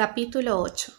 Capítulo 8.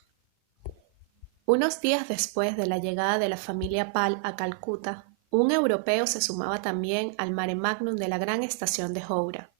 Unos días después de la llegada de la familia Pal a Calcuta, un europeo se sumaba también al mare magnum de la gran estación de Howrah.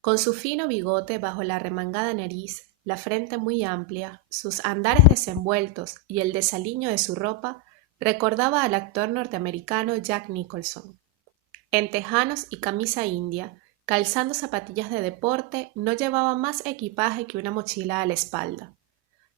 Con su fino bigote bajo la remangada nariz, la frente muy amplia, sus andares desenvueltos y el desaliño de su ropa, recordaba al actor norteamericano Jack Nicholson. En tejanos y camisa india, calzando zapatillas de deporte, no llevaba más equipaje que una mochila a la espalda.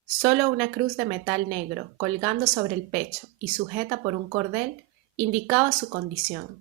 Solo una cruz de metal negro, colgando sobre el pecho y sujeta por un cordel, indicaba su condición.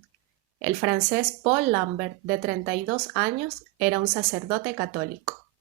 El francés Paul Lambert, de 32 años, era un sacerdote católico.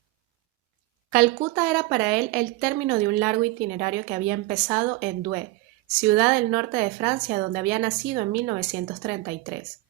Calcuta era para él el término de un largo itinerario que había empezado en Douai, ciudad del norte de Francia donde había nacido en 1933.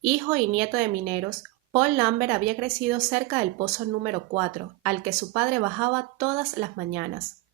Hijo y nieto de mineros, Paul Lambert había crecido cerca del pozo número 4, al que su padre bajaba todas las mañanas.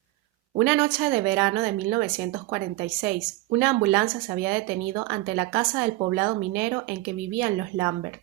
Una noche de verano de 1946, una ambulancia se había detenido ante la casa del poblado minero en que vivían los Lambert.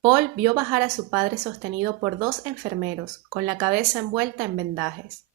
Paul vio bajar a su padre sostenido por dos enfermeros, con la cabeza envuelta en vendajes.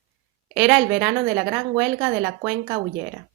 Era el verano de la gran huelga de la cuenca hullera.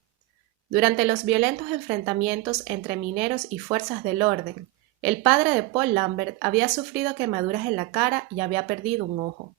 Durante los violentos enfrentamientos entre mineros y fuerzas del orden, el padre de Paul Lambert había sufrido quemaduras en la cara y había perdido un ojo.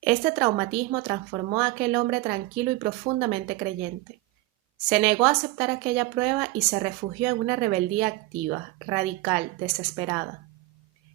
Este traumatismo transformó a aquel hombre tranquilo y profundamente creyente. Se negó a aceptar aquella prueba y se refugió en una rebeldía activa, radical, desesperada.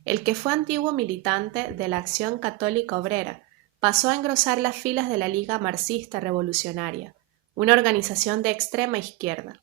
El que fue antiguo militante de la Acción Católica Obrera pasó a engrosar las filas de la Liga Marxista Revolucionaria, una organización de extrema izquierda.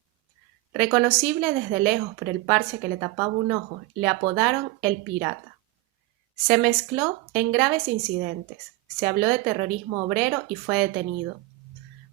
Reconocible desde lejos por el parche que le tapaba un ojo, le apodaron el Pirata. Se mezcló en graves incidentes, se habló de terrorismo obrero y fue detenido.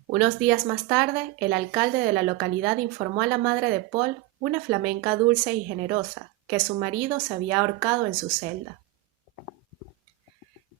Unos días más tarde, el alcalde de la localidad informó a la madre de Paul, una flamenca dulce y generosa, que su marido se había ahorcado en su celda.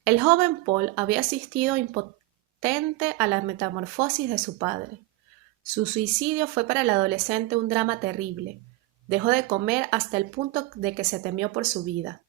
El joven Paul había asistido impotente a la metamorfosis de su padre. Su suicidio fue para el adolescente un drama terrible. Dejó de comer hasta el punto de que se temió por su vida.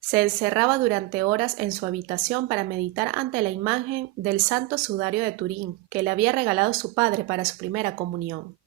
Se encerraba durante horas en su habitación para meditar ante la imagen del Santo Sudario de Turín que le había regalado su padre para su primera comunión.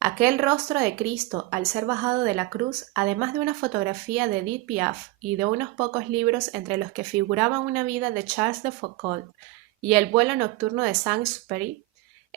Aquel rostro de Cristo, al ser bajado de la cruz, además de una fotografía de Edith Piaf y de unos pocos libros entre los que figuraban una vida de Charles de Foucault y el vuelo nocturno de Saint-Exupéry,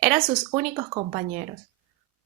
eran sus únicos compañeros.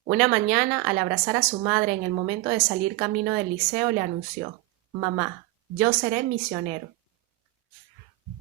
Una mañana, al abrazar a su madre en el momento de salir camino del liceo, le anunció: «Mamá, yo seré misionero».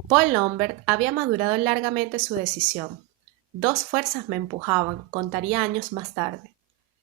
Paul Lambert había madurado largamente su decisión. Dos fuerzas me empujaban, contaría años más tarde.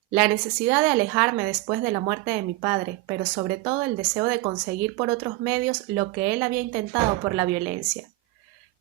La necesidad de alejarme después de la muerte de mi padre, pero sobre todo el deseo de conseguir por otros medios lo que él había intentado por la violencia.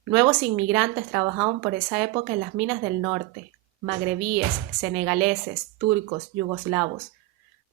Nuevos inmigrantes trabajaban por esa época en las minas del norte, magrebíes, senegaleses, turcos, yugoslavos.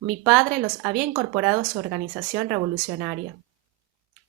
Mi padre los había incorporado a su organización revolucionaria.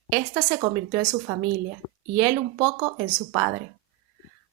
Esta se convirtió en su familia, y él un poco en su padre.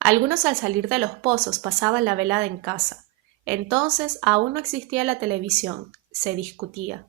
Algunos al salir de los pozos pasaban la velada en casa. Entonces aún no existía la televisión, se discutía.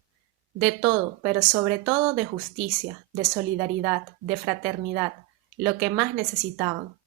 De todo, pero sobre todo de justicia, de solidaridad, de fraternidad, lo que más necesitaban.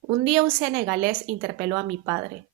Un día un senegalés interpeló a mi padre.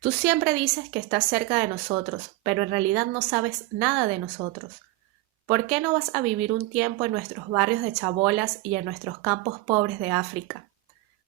«Tú siempre dices que estás cerca de nosotros, pero en realidad no sabes nada de nosotros. ¿Por qué no vas a vivir un tiempo en nuestros barrios de chabolas y en nuestros campos pobres de África?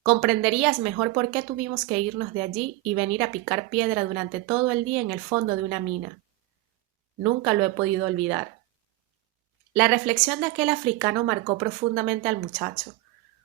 Comprenderías mejor por qué tuvimos que irnos de allí y venir a picar piedra durante todo el día en el fondo de una mina». Nunca lo he podido olvidar. La reflexión de aquel africano marcó profundamente al muchacho.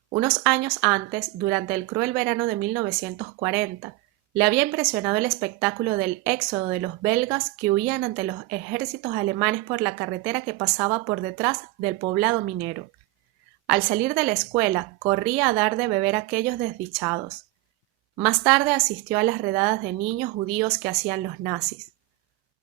Unos años antes, durante el cruel verano de 1940, le había impresionado el espectáculo del éxodo de los belgas que huían ante los ejércitos alemanes por la carretera que pasaba por detrás del poblado minero. Al salir de la escuela, corría a dar de beber a aquellos desdichados. Más tarde asistió a las redadas de niños judíos que hacían los nazis.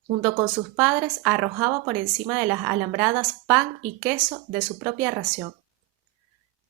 Junto con sus padres arrojaba por encima de las alambradas pan y queso de su propia ración.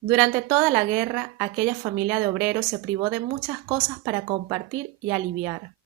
Durante toda la guerra, aquella familia de obreros se privó de muchas cosas para compartir y aliviar.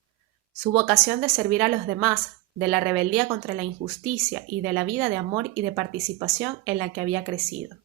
Su vocación de servir a los demás, de la rebeldía contra la injusticia y de la vida de amor y de participación en la que había crecido.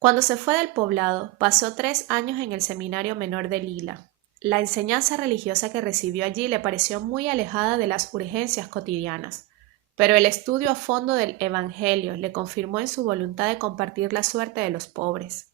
Cuando se fue del poblado, pasó 3 años en el seminario menor de Lila. La enseñanza religiosa que recibió allí le pareció muy alejada de las urgencias cotidianas, pero el estudio a fondo del Evangelio le confirmó en su voluntad de compartir la suerte de los pobres.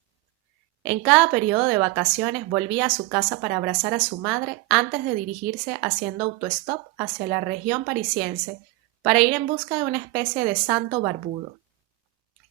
En cada periodo de vacaciones volvía a su casa para abrazar a su madre antes de dirigirse haciendo autostop hacia la región parisiense para ir en busca de una especie de santo barbudo.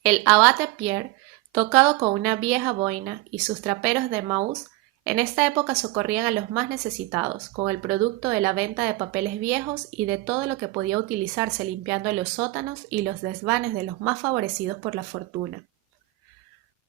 El abate Pierre, tocado con una vieja boina, y sus traperos de Maús en esta época socorrían a los más necesitados, con el producto de la venta de papeles viejos y de todo lo que podía utilizarse limpiando los sótanos y los desvanes de los más favorecidos por la fortuna.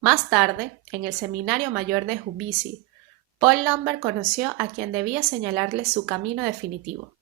Más tarde, en el seminario mayor de Juvisy, Paul Lambert conoció a quien debía señalarle su camino definitivo.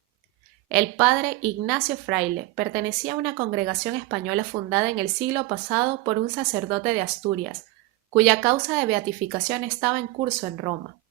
El padre Ignacio Fraile pertenecía a una congregación española fundada en el siglo pasado por un sacerdote de Asturias, cuya causa de beatificación estaba en curso en Roma.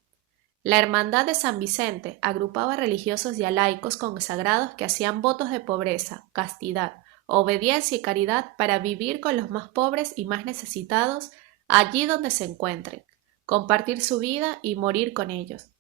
La Hermandad de San Vicente agrupaba religiosos y a laicos consagrados que hacían votos de pobreza, castidad, obediencia y caridad para vivir con los más pobres y más necesitados allí donde se encuentren, compartir su vida y morir con ellos.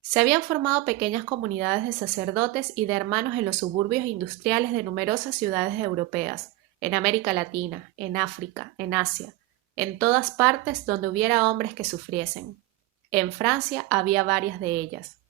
Se habían formado pequeñas comunidades de sacerdotes y de hermanos en los suburbios industriales de numerosas ciudades europeas, en América Latina, en África, en Asia, en todas partes donde hubiera hombres que sufriesen. En Francia había varias de ellas.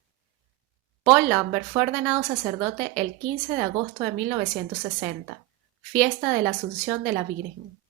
Paul Lambert fue ordenado sacerdote el 15 de agosto de 1960, fiesta de la Asunción de la Virgen.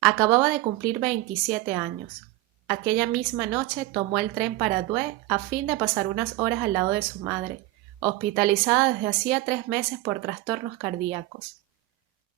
Acababa de cumplir 27 años. Aquella misma noche tomó el tren para Douai a fin de pasar unas horas al lado de su madre, hospitalizada desde hacía 3 meses por trastornos cardíacos.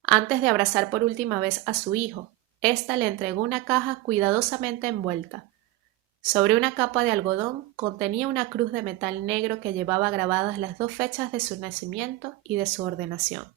Antes de abrazar por última vez a su hijo, ésta le entregó una caja cuidadosamente envuelta. Sobre una capa de algodón contenía una cruz de metal negro que llevaba grabadas las 2 fechas de su nacimiento y de su ordenación.